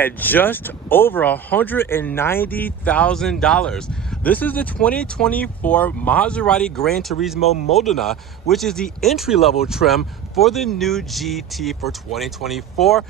At just over $190,000. This is the 2024 Maserati Granturismo Modena, which is the entry-level trim for the new GT for 2024.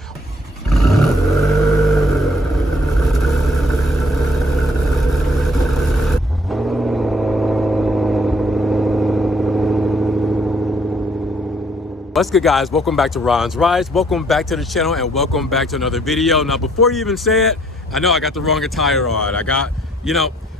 What's good, guys? Welcome back to Ron's Rides. Welcome back to the channel and welcome back to another video. Now, before you even say it, I know I got the wrong attire on.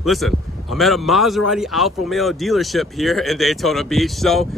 Listen, I'm at a Maserati Alfa Romeo dealership here in Daytona Beach, so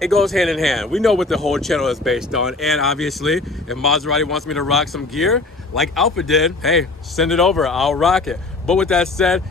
it goes hand in hand. We know what the whole channel is based on, and obviously, if Maserati wants me to rock some gear like Alfa did, hey, send it over, I'll rock it. But with that said,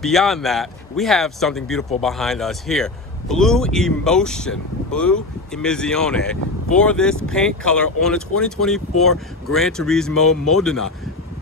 beyond that, we have something beautiful behind us here. Blue Emotion, Blue Emissione, for this paint color on the 2024 Granturismo Modena.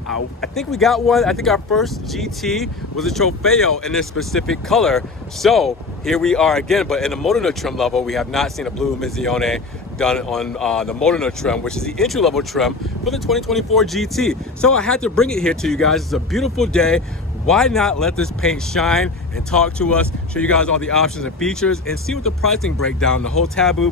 I think we got one. I think our first GT was a Trofeo in this specific color. So here we are again, but in the Modena trim level, we have not seen a Blue Emissione done on the Modena trim, which is the entry level trim for the 2024 GT. So I had to bring it here to you guys. It's a beautiful day. Why not let this paint shine and talk to us, show you guys all the options and features, and see what the pricing breakdown, the whole taboo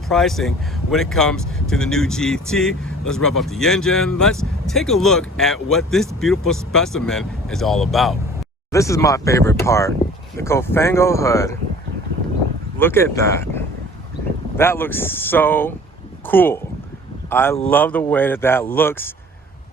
pricing when it comes to the new GT. Let's rev up the engine. Let's take a look at what this beautiful specimen is all about. This is my favorite part, the Cofango hood. Look at that. That looks so cool. I love the way that looks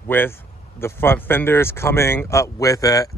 with the front fenders coming up with it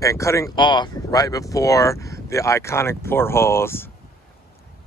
and cutting off right before the iconic portholes.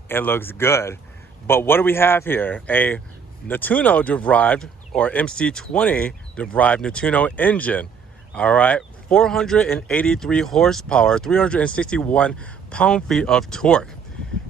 It looks good. But what do we have here? A Nettuno derived or MC20 derived Nettuno engine. All right, 483 horsepower, 361 pound-feet of torque.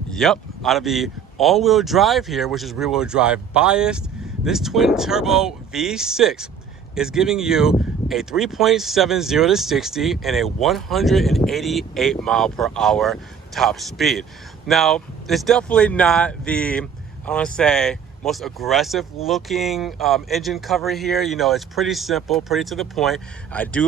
Yep, out of the all-wheel drive here, which is rear-wheel drive biased, this twin turbo V6 is giving you a 3.70 to 60 and a 188 mile per hour top speed. Now, it's definitely not the, I want to say, most aggressive looking engine cover here. You know, it's pretty simple, pretty to the point. I do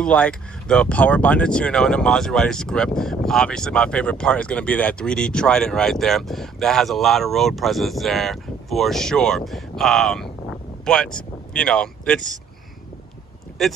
like the powered by Nettuno and the Maserati script. Obviously, my favorite part is going to be that 3D Trident right there. That has a lot of road presence there for sure. But, you know, it's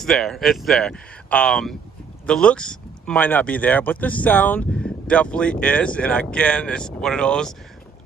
there. The looks might not be there, but the sound definitely is. And again, it's one of those,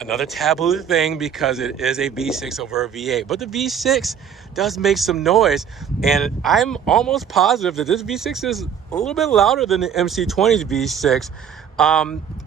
another taboo thing because it is a V6 over a V8. But the V6 does make some noise, and I'm almost positive that this V6 is a little bit louder than the MC20's V6.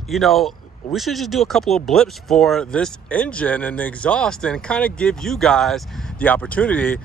You know, we should just do a couple of blips for this engine and the exhaust and kind of give you guys the opportunity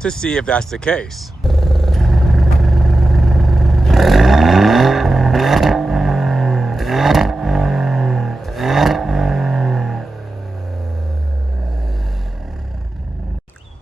to see if that's the case.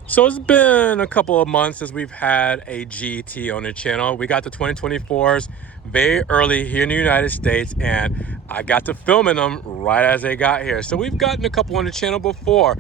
So it's been a couple of months since we've had a GT on the channel. We got the 2024s very early here in the United States, and I got to filming them right as they got here. So we've gotten a couple on the channel before.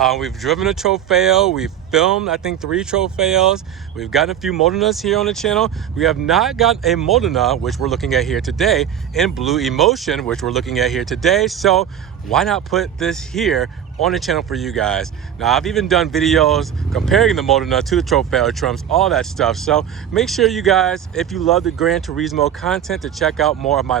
We've driven a Trofeo. We've filmed, I think, 3 Trofeos. We've gotten a few Modenas here on the channel. We have not gotten a Modena, which we're looking at here today, and Blue Emotion, which we're looking at here today. So why not put this here on the channel for you guys? Now, I've even done videos comparing the Modena to the Trofeo trims, all that stuff. So make sure you guys, if you love the Gran Turismo content, to check out more of my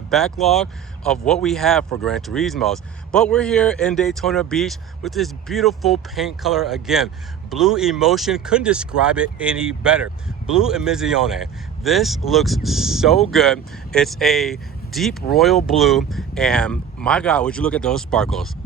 backlog of what we have for Gran Turismos. But we're here in Daytona Beach with this beautiful paint color again. Blue Emotion, couldn't describe it any better. Blue Emissione. This looks so good. It's a deep royal blue, and my God, would you look at those sparkles.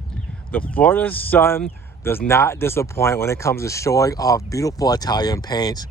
The Florida sun does not disappoint when it comes to showing off beautiful Italian paints,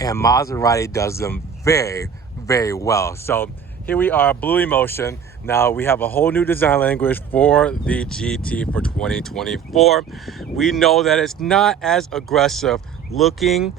and Maserati does them very, very well. So here we are, Blue Emotion. Now we have a whole new design language for the GT for 2024. We know that it's not as aggressive looking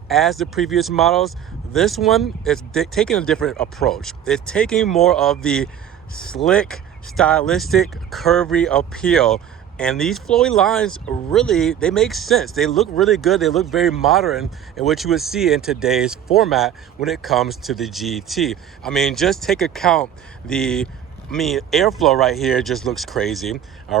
as the previous models. This one is taking a different approach. It's taking more of the slick, stylistic, curvy appeal And these flowy lines really, they make sense. They look really good. They look very modern in what you would see in today's format when it comes to the GT. I mean, just take account airflow right here just looks crazy. All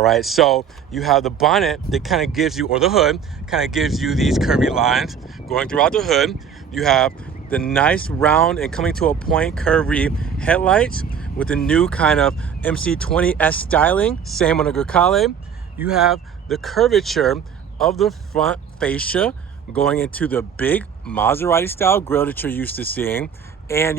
right, so you have the bonnet that kind of gives you, or the hood, kind of gives you these curvy lines going throughout the hood. You have the nice round and coming to a point curvy headlights with the new kind of MC20S styling, same on the Grecale. You have the curvature of the front fascia going into the big Maserati style grille that you're used to seeing. And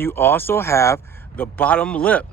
you also have the bottom lip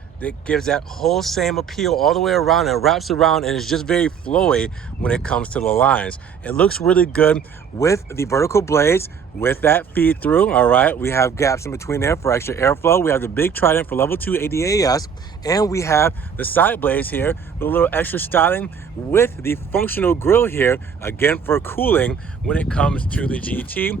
that gives that whole same appeal all the way around and wraps around, and it's just very flowy when it comes to the lines. It looks really good with the vertical blades, with that feed through. All right, we have gaps in between there for extra airflow. We have the big trident for level 2 ADAS, and we have the side blades here with a little extra styling with the functional grille here, again for cooling when it comes to the GT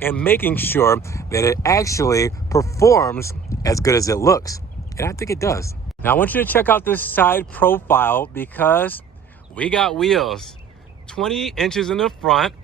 and making sure that it actually performs as good as it looks. And I think it does. Now I want you to check out this side profile because we got wheels 20 inches in the front,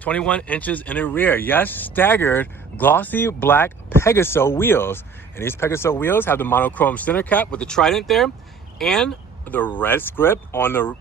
21 inches in the rear. Yes, staggered glossy black Pegaso wheels. And these Pegaso wheels have the monochrome center cap with the trident there and the red script on the,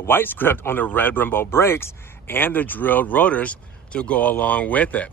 white script on the red Brembo brakes and the drilled rotors to go along with it.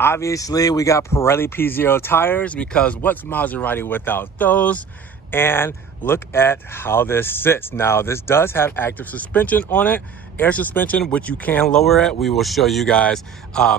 Obviously, we got Pirelli P0 tires because what's Maserati without those? And look at how this sits. Now, this does have active suspension on it, air suspension, which you can lower it. We will show you guys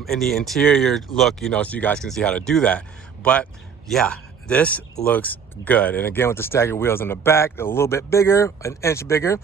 in the interior look, so you guys can see how to do that. But yeah, this looks good. And again, with the staggered wheels in the back, a little bit bigger, an inch bigger,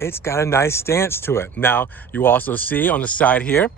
it's got a nice stance to it. Now, you also see on the side here,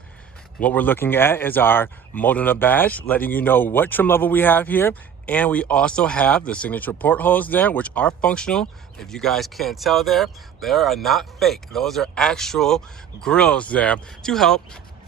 what we're looking at is our Modena badge, letting you know what trim level we have here. And we also have the signature portholes there, which are functional. If you guys can't tell there, they are not fake. Those are actual grills there to help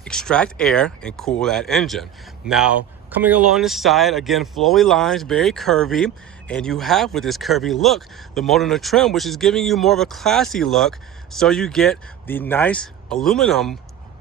extract air and cool that engine. Now, coming along the side, again, flowy lines, very curvy. And you have, with this curvy look, the Modena trim, which is giving you more of a classy look. So you get the nice aluminum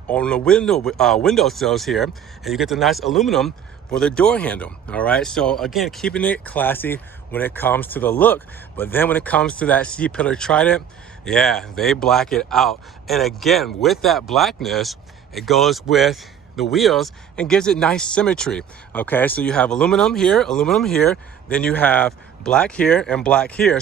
on the window sills here, and you get the nice aluminum for the door handle. All right, so again, keeping it classy when it comes to the look, but then when it comes to that C-pillar trident, yeah, they black it out. And again, with that blackness, it goes with the wheels and gives it nice symmetry. Okay, so you have aluminum here, then you have black here and black here.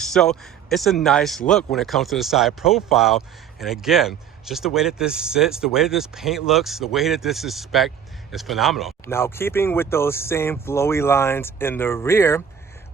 So it's a nice look when it comes to the side profile. And again, just the way that this sits, the way that this paint looks, the way that this is spec'd is phenomenal. Now, keeping with those same flowy lines in the rear,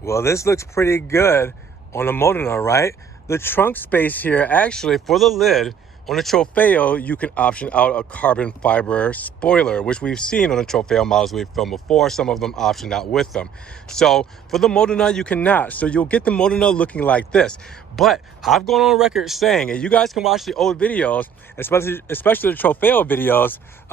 well, this looks pretty good on the Modena, right? The trunk space here, actually, for the lid, on the Trofeo, you can option out a carbon fiber spoiler, which we've seen on the Trofeo models we've filmed before. Some of them optioned out with them. So for the Modena, you cannot. So you'll get the Modena looking like this. But I've gone on record saying, and you guys can watch the old videos, especially the Trofeo videos,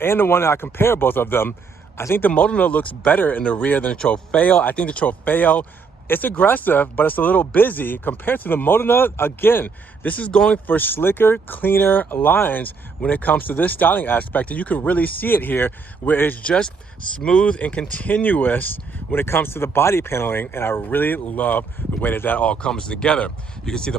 and the one that I compare both of them. I think the Modena looks better in the rear than the Trofeo. I think the Trofeo, it's aggressive, but it's a little busy compared to the Modena. Again, this is going for slicker, cleaner lines when it comes to this styling aspect. And you can really see it here where it's just smooth and continuous when it comes to the body paneling. And I really love the way that all comes together. You can see the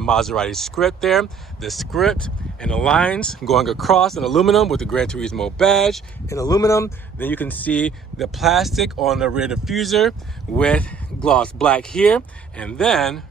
Maserati script there, the script and the lines going across in aluminum with the Granturismo badge in aluminum. Then you can see the plastic on the rear diffuser with gloss black here. And then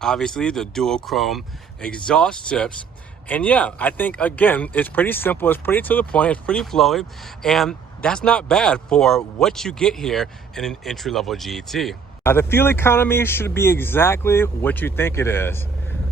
obviously the dual chrome exhaust tips. And yeah, I think again, it's pretty simple. It's pretty to the point. It's pretty flowy. And that's not bad for what you get here in an entry-level GT. The fuel economy should be exactly what you think it is.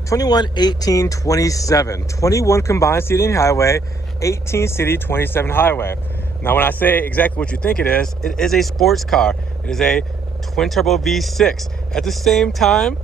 21, 18, 27. 21 combined city and highway, 18 city, 27 highway. Now, when I say exactly what you think it is a sports car. It is a twin-turbo V6. At the same time,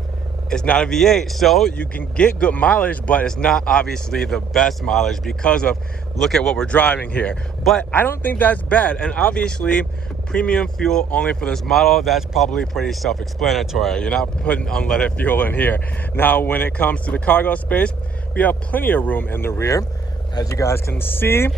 it's not a V8, so you can get good mileage, but it's not obviously the best mileage because of, look at what we're driving here. But I don't think that's bad. And obviously, premium fuel only for this model, that's probably pretty self-explanatory. You're not putting unleaded fuel in here. Now, when it comes to the cargo space, we have plenty of room in the rear. As you guys can see,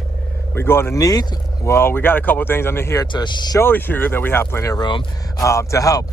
we go underneath. Well, we got a couple things under here to show you that we have plenty of room to help.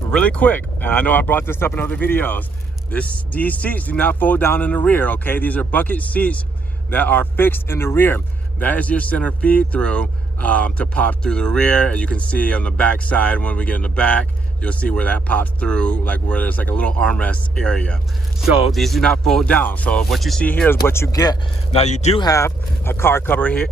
Really quick, and I know I brought this up in other videos, these seats do not fold down in the rear, okay? These are bucket seats that are fixed in the rear. That is your center feed through to pop through the rear. As you can see on the back side, when we get in the back, you'll see where that pops through, like where there's like a little armrest area. So these do not fold down. So what you see here is what you get. Now you do have a car cover here.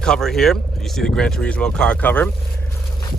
You see the Granturismo car cover.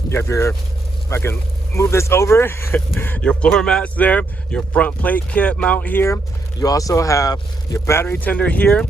You have your, if I can move this over, your floor mats there, your front plate kit mount here. You also have your battery tender here.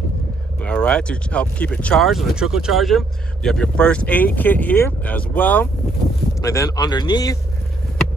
All right, to help keep it charged on a trickle charger. You have your first aid kit here as well. And then underneath,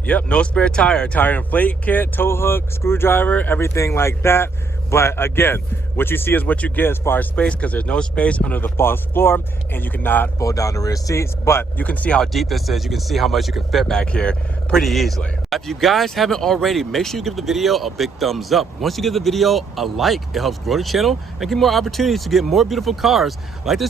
yep, no spare tire inflate kit, tow hook, screwdriver, everything like that. But again, what you see is what you get as far as space, because there's no space under the false floor and you cannot fold down the rear seats. But you can see how deep this is. You can see how much you can fit back here pretty easily. If you guys haven't already, make sure you give the video a big thumbs up. Once you give the video a like, it helps grow the channel and give more opportunities to get more beautiful cars like this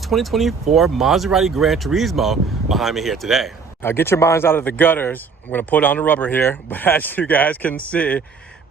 2024 Maserati Granturismo behind me here today. Now get your minds out of the gutters. I'm gonna pull down the rubber here, but as you guys can see,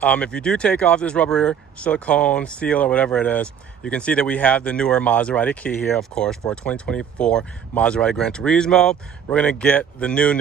if you do take off this rubber silicone seal or whatever it is, you can see that we have the newer Maserati key here, of course, for 2024 Maserati Granturismo. We're gonna get the new.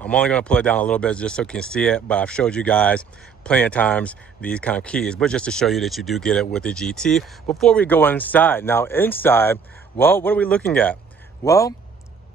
I'm only gonna pull it down a little bit just so you can see it, but I've showed you guys plenty of times these kind of keys, but just to show you that you do get it with the GT. Before we go inside, now inside, well, what are we looking at? Well,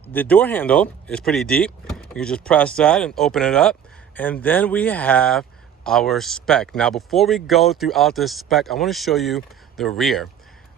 the door handle is pretty deep. You can just press that and open it up. And then we have our spec. Now, before we go throughout this spec, I want to show you the rear.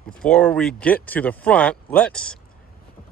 Before we get to the front, let's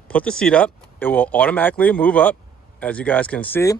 put the seat up. It will automatically move up. As you guys can see,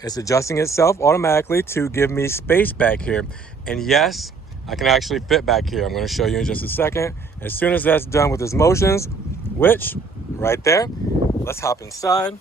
it's adjusting itself automatically to give me space back here. And yes, I can actually fit back here. I'm going to show you in just a second. As soon as that's done with its motions, which right there, let's hop inside.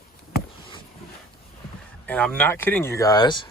And I'm not kidding you guys.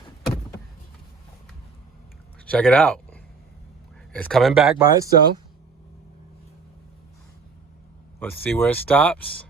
Check it out. It's coming back by itself. Let's see where it stops.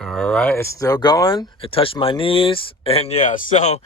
All right, it's still going. It touched my knees. And yeah, so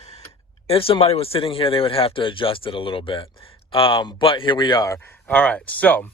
if somebody was sitting here, they would have to adjust it a little bit. But here we are. All right, so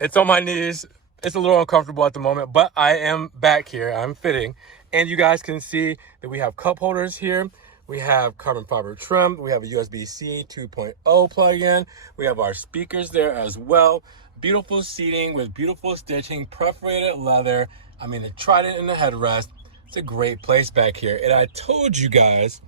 it's on my knees. It's a little uncomfortable at the moment, but I am back here. I'm fitting. And you guys can see that we have cup holders here. We have carbon fiber trim. We have a USB-C 2.0 plug-in. We have our speakers there as well. Beautiful seating with beautiful stitching, perforated leather. I mean, the trident in the headrest. It's a great place back here. And I told you guys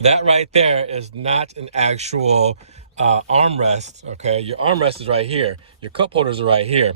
that right there is not an actual armrest, okay? Your armrest is right here. Your cup holders are right here.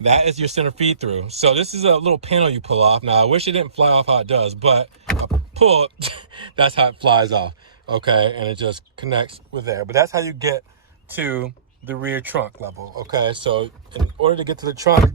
That is your center feed through. So this is a little panel you pull off. Now, I wish it didn't fly off how it does, but I pull it, that's how it flies off, okay? And it just connects with there. But that's how you get to the rear trunk level, okay? So in order to get to the trunk,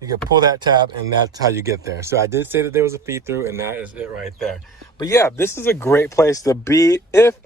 you can pull that tab, and that's how you get there. So I did say that there was a feed through, and that is it right there. But yeah, this is a great place to be if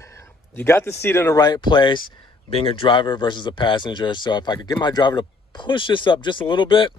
you got the seat in the right place, being a driver versus a passenger. So if I could get my driver to push this up just a little bit,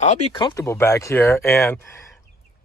I'll be comfortable back here. And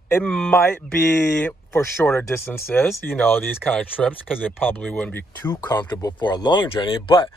it might be for shorter distances, you know, these kind of trips, because it probably wouldn't be too comfortable for a long journey. But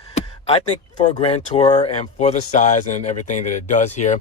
I think for a Grand Tour and for the size and everything that it does here,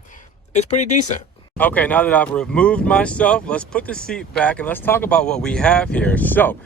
it's pretty decent. Okay, now that I've removed myself, let's put the seat back and let's talk about what we have here. So,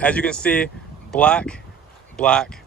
as you can see, black, black,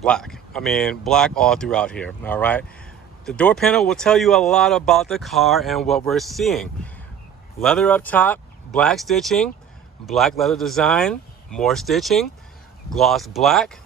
black. I mean, black all throughout here, all right? The door panel will tell you a lot about the car and what we're seeing. Leather up top, black stitching, black leather design, more stitching, gloss black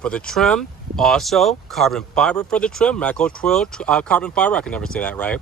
for the trim. Also, carbon fiber for the trim, macro twill carbon fiber. I can never say that right.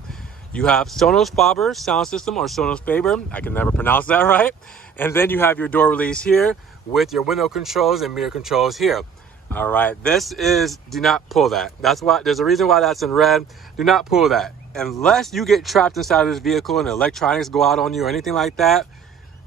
You have Sonos Faber sound system, or Sonos Faber. I can never pronounce that right. And then you have your door release here with your window controls and mirror controls here. All right, this is, do not pull that. That's why, there's a reason why that's in red. Do not pull that. Unless you get trapped inside of this vehicle and the electronics go out on you or anything like that,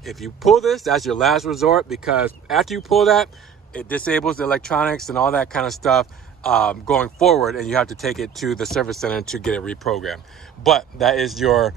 if you pull this, that's your last resort, because after you pull that, it disables the electronics and all that kind of stuff. going forward, and you have to take it to the service center to get it reprogrammed. But that is your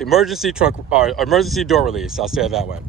emergency trunk or emergency door release. I'll say it that way.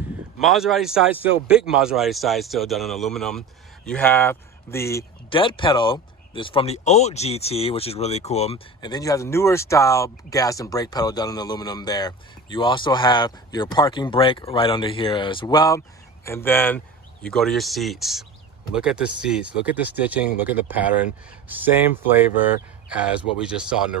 Maserati side still, big Maserati side still done in aluminum. You have the dead pedal. This is from the old GT, which is really cool. And then you have the newer style gas and brake pedal done in aluminum there. You also have your parking brake right under here as well. And then you go to your seats. Look at the seats, look at the stitching, look at the pattern. Same flavor as what we just saw in the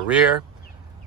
rear.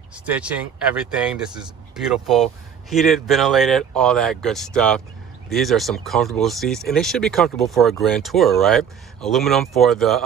Stitching, everything. This is beautiful. Heated, ventilated, all that good stuff. These are some comfortable seats, and they should be comfortable for a Grand Tourer, right? Aluminum for the,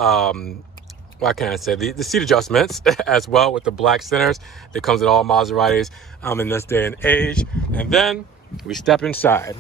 what can I say? The seat adjustments as well with the black centers that comes in all Maseratis in this day and age. And then we step inside.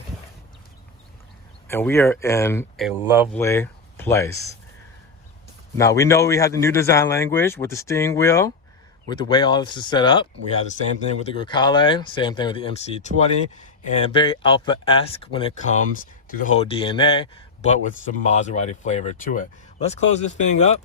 And we are in a lovely place. Now, we know we have the new design language with the steering wheel, with the way all this is set up. We have the same thing with the Grecale, same thing with the MC20, and very Alpha-esque when it comes to the whole DNA, but with some Maserati flavor to it. Let's close this thing up.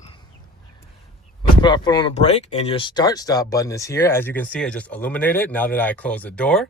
Let's put our foot on the brake, and your start-stop button is here. As you can see, it just illuminated. Now that I close the door,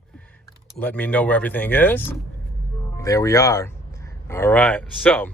let me know where everything is. There we are. All right, so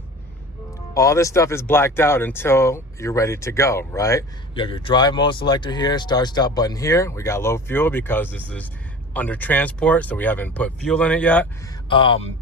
all this stuff is blacked out until you're ready to go, right? You have your drive mode selector here, start stop button here. We got low fuel because this is under transport, so we haven't put fuel in it yet.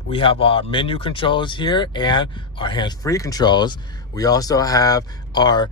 We have our menu controls here and our hands-free controls. We also have our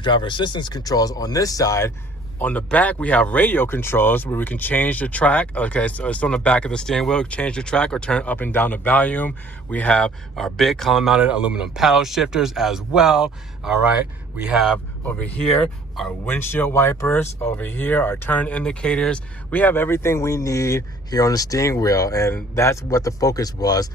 driver assistance controls on this side. On the back, we have radio controls where we can change the track. Okay, so it's on the back of the steering wheel, change the track or turn up and down the volume. We have our big column-mounted aluminum paddle shifters as well. All right, we have over here our windshield wipers, over here our turn indicators. We have everything we need here on the steering wheel, and that's what the focus was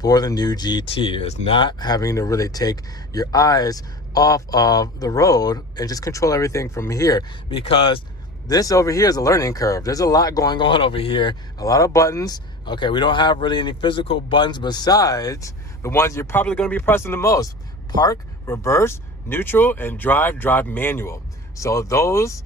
for the new GT, is not having to really take your eyes off of the road and just control everything from here, because this over here is a learning curve. There's a lot going on over here, a lot of buttons. Okay, we don't have really any physical buttons besides the ones you're probably going to be pressing the most: park, reverse, neutral, and drive manual. So those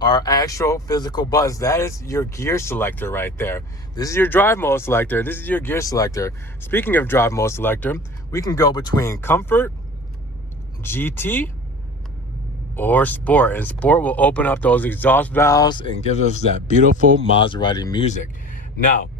are actual physical buttons. That is your gear selector right there. This is your drive mode selector. This is your gear selector. Speaking of drive mode selector, we can go between comfort, GT, or sport, and sport will open up those exhaust valves and gives us that beautiful Maserati music. Now,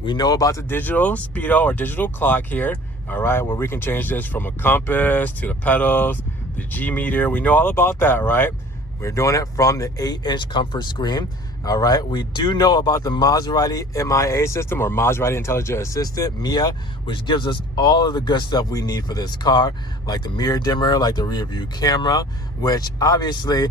we know about the digital speedo or digital clock here, all right, where we can change this from a compass to the pedals, the G meter. We know all about that, right? We're doing it from the 8-inch comfort screen. All right, we do know about the Maserati MIA system, or Maserati Intelligent Assistant, MIA, which gives us all of the good stuff we need for this car, like the mirror dimmer, like the rear view camera, which obviously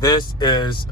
this is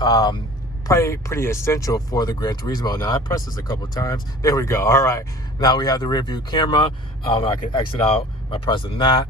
pretty essential for the Granturismo. Now, I pressed this a couple of times. There we go. All right, now we have the rear view camera. I can exit out by pressing that.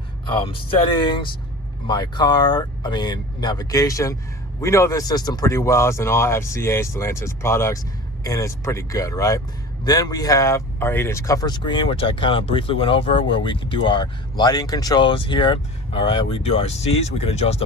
Settings, my car, navigation. We know this system pretty well. It's in all FCA Stellantis products, and it's pretty good, right? Then we have our 8-inch comfort screen, which I kind of briefly went over, where we can do our lighting controls here. All right, we do our seats. We can adjust the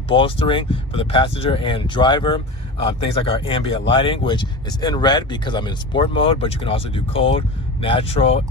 bolstering for the passenger and driver. Things like our ambient lighting, which is in red because I'm in sport mode, but you can also do cold, neutral,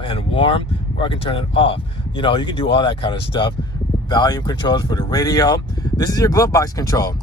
and warm, or I can turn it off. You know, you can do all that kind of stuff. Volume controls for the radio. This is your glove box control.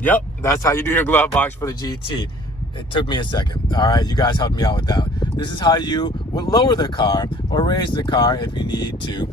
Yep, that's how you do your glove box for the GT. It took me a second. All right, you guys helped me out with that. This is how you would lower the car or raise the car if you need to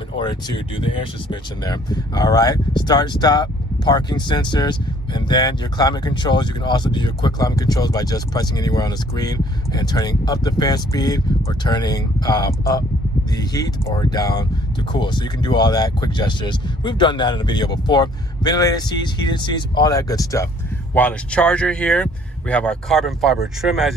in order to do the air suspension there. All right, start, stop, parking sensors, and then your climate controls. You can also do your quick climate controls by just pressing anywhere on the screen and turning up the fan speed or turning up the heat or down to cool. So you can do all that, quick gestures. We've done that in a video before. Ventilated seats, heated seats, all that good stuff. Wireless charger here. We have our carbon fiber trim, as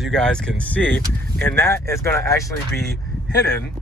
you guys can see, and that is going to actually be hidden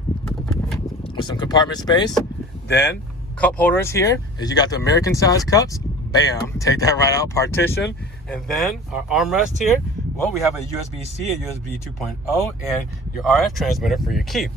with some compartment space. Then cup holders here, as you got the American size cups. Bam, take that right out, partition. And then our armrest here. Well, we have a USB-C, a USB 2.0, and your RF transmitter for your key.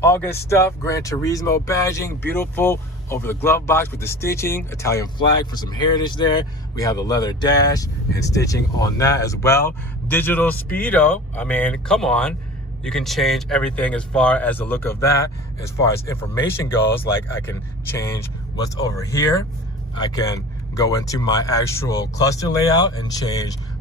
All good stuff. Gran Turismo badging, beautiful over the glove box with the stitching, Italian flag for some heritage there. We have the leather dash and stitching on that as well. Digital speedo, I mean, come on. You can change everything as far as the look of that. As far as information goes, like I can change what's over here. I can go into my actual cluster layout and change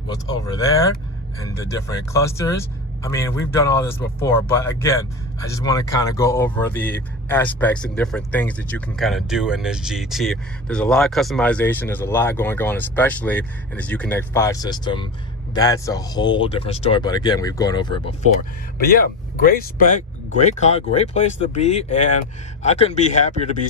what's over there and the different clusters. I mean, we've done all this before, but again, I just want to kind of go over the aspects and different things that you can kind of do in this GT. There's a lot of customization. There's a lot going on, especially in this Uconnect 5 system. That's a whole different story, but again, we've gone over it before. But yeah, great spec, great car, great place to be, and I couldn't be happier to be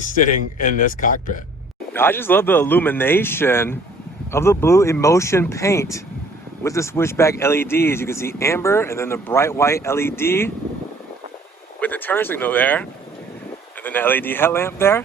sitting in this cockpit. Now, I just love the illumination of the blue emotion paint with the switchback LEDs. You can see amber and then the bright white LED with the turn signal there, and then the LED headlamp there.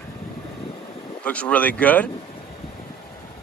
Looks really good.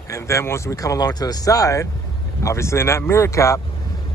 And then once we come along to the side, obviously in that mirror cap,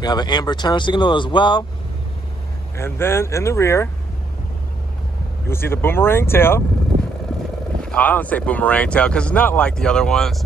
we have an amber turn signal as well. And then in the rear, you'll see the boomerang tail. I don't say boomerang tail because it's not like the other ones,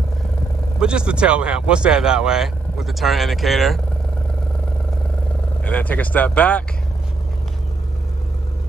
but just the tail lamp, we'll say it that way, with the turn indicator. And then take a step back,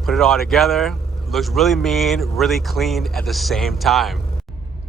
put it all together. Looks really mean, really clean at the same time.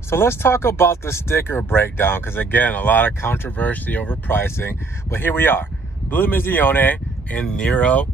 So let's talk about the sticker breakdown, because again, a lot of controversy over pricing, but here we are. Blue Mizione and Nero,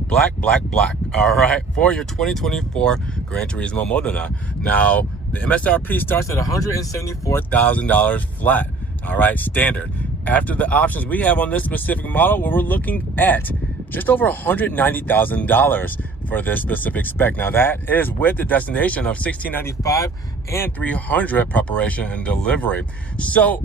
black, black, black. All right, for your 2024 Granturismo Modena. Now, the MSRP starts at $174,000 flat. All right, standard. After the options we have on this specific model, where we're looking at just over $190,000 for this specific spec. Now that is with the destination of $1,695 and $300 preparation and delivery. So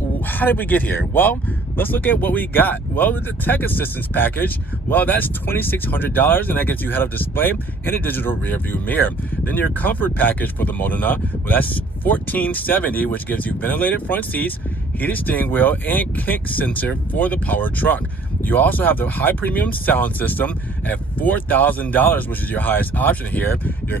how did we get here? Well, let's look at what we got. Well, with the tech assistance package, well, that's $2,600, and that gives you head-up display and a digital rear view mirror. Then your comfort package for the Modena, well, that's $1,470, which gives you ventilated front seats, heated steering wheel, and kick sensor for the power trunk. You also have the high premium sound system at $4,000, which is your highest option here. Your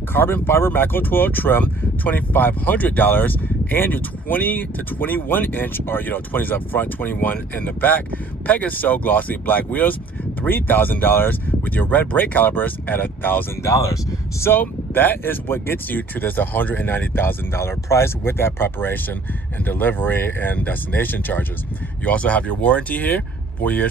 carbon fiber macro 12 trim, $2,500, and your 20 to 21 inch, or 20s up front, 21 in the back, Pegaso glossy black wheels, $3,000, with your red brake calipers at $1,000. So that is what gets you to this $190,000 price with that preparation and delivery and destination charges. You also have your warranty here. 4 years,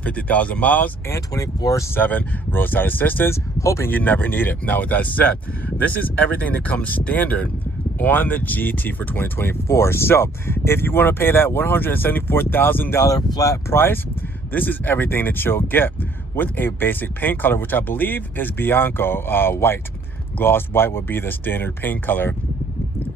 50,000 miles, and 24/7 roadside assistance, hoping you never need it. Now, with that said, this is everything that comes standard on the GT for 2024. So if you want to pay that $174,000 flat price, this is everything that you'll get with a basic paint color, which I believe is Bianco white. Gloss white would be the standard paint color.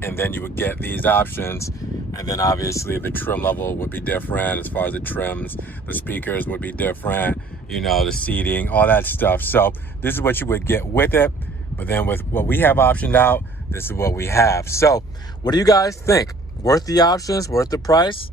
And then you would get these options. And then obviously the trim level would be different as far as the trims, the speakers would be different, the seating, all that stuff. So this is what you would get with it. But then with what we have optioned out, this is what we have. So what do you guys think? Worth the options, worth the price,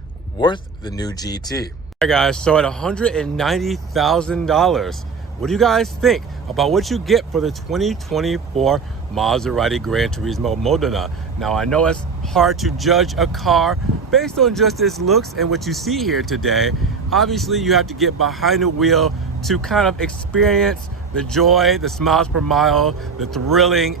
worth the new GT? All right, guys, so at $190,000, what do you guys think about what you get for the 2024 Maserati Granturismo Modena? Now, I know it's hard to judge a car based on just its looks and what you see here today. Obviously, you have to get behind the wheel to kind of experience the joy, the smiles per mile, the thrilling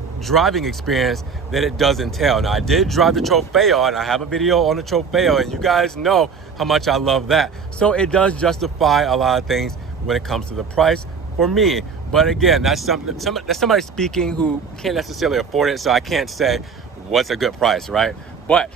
driving experience that it does entail. Now, I did drive the Trofeo, and I have a video on the Trofeo, and you guys know how much I love that. So it does justify a lot of things when it comes to the price for me. But again, that's somebody speaking who can't necessarily afford it, so I can't say what's a good price, right? But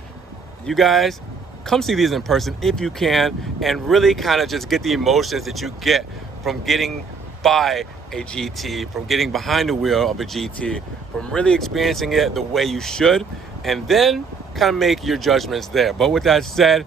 you guys, come see these in person if you can, and really kind of just get the emotions that you get from getting by a GT, from getting behind the wheel of a GT, from really experiencing it the way you should, and then kind of make your judgments there. But with that said,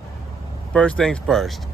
first things first,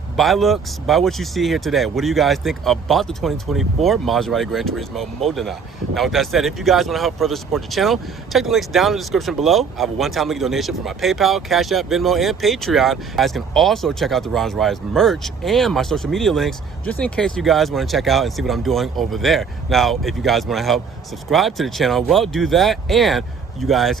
by looks, by what you see here today, what do you guys think about the 2024 Maserati Granturismo Modena? Now, with that said, if you guys want to help further support the channel, check the links down in the description below. I have a one-time link donation for my PayPal, Cash App, Venmo, and Patreon. You guys can also check out the Ron's Rides merch and my social media links, just in case you guys want to check out and see what I'm doing over there. Now, if you guys want to help subscribe to the channel, well, do that. And you guys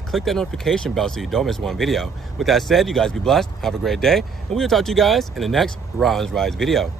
click that notification bell so you don't miss one video. With that said, you guys be blessed, have a great day, and we'll talk to you guys in the next Ron's Rides video.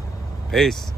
Peace.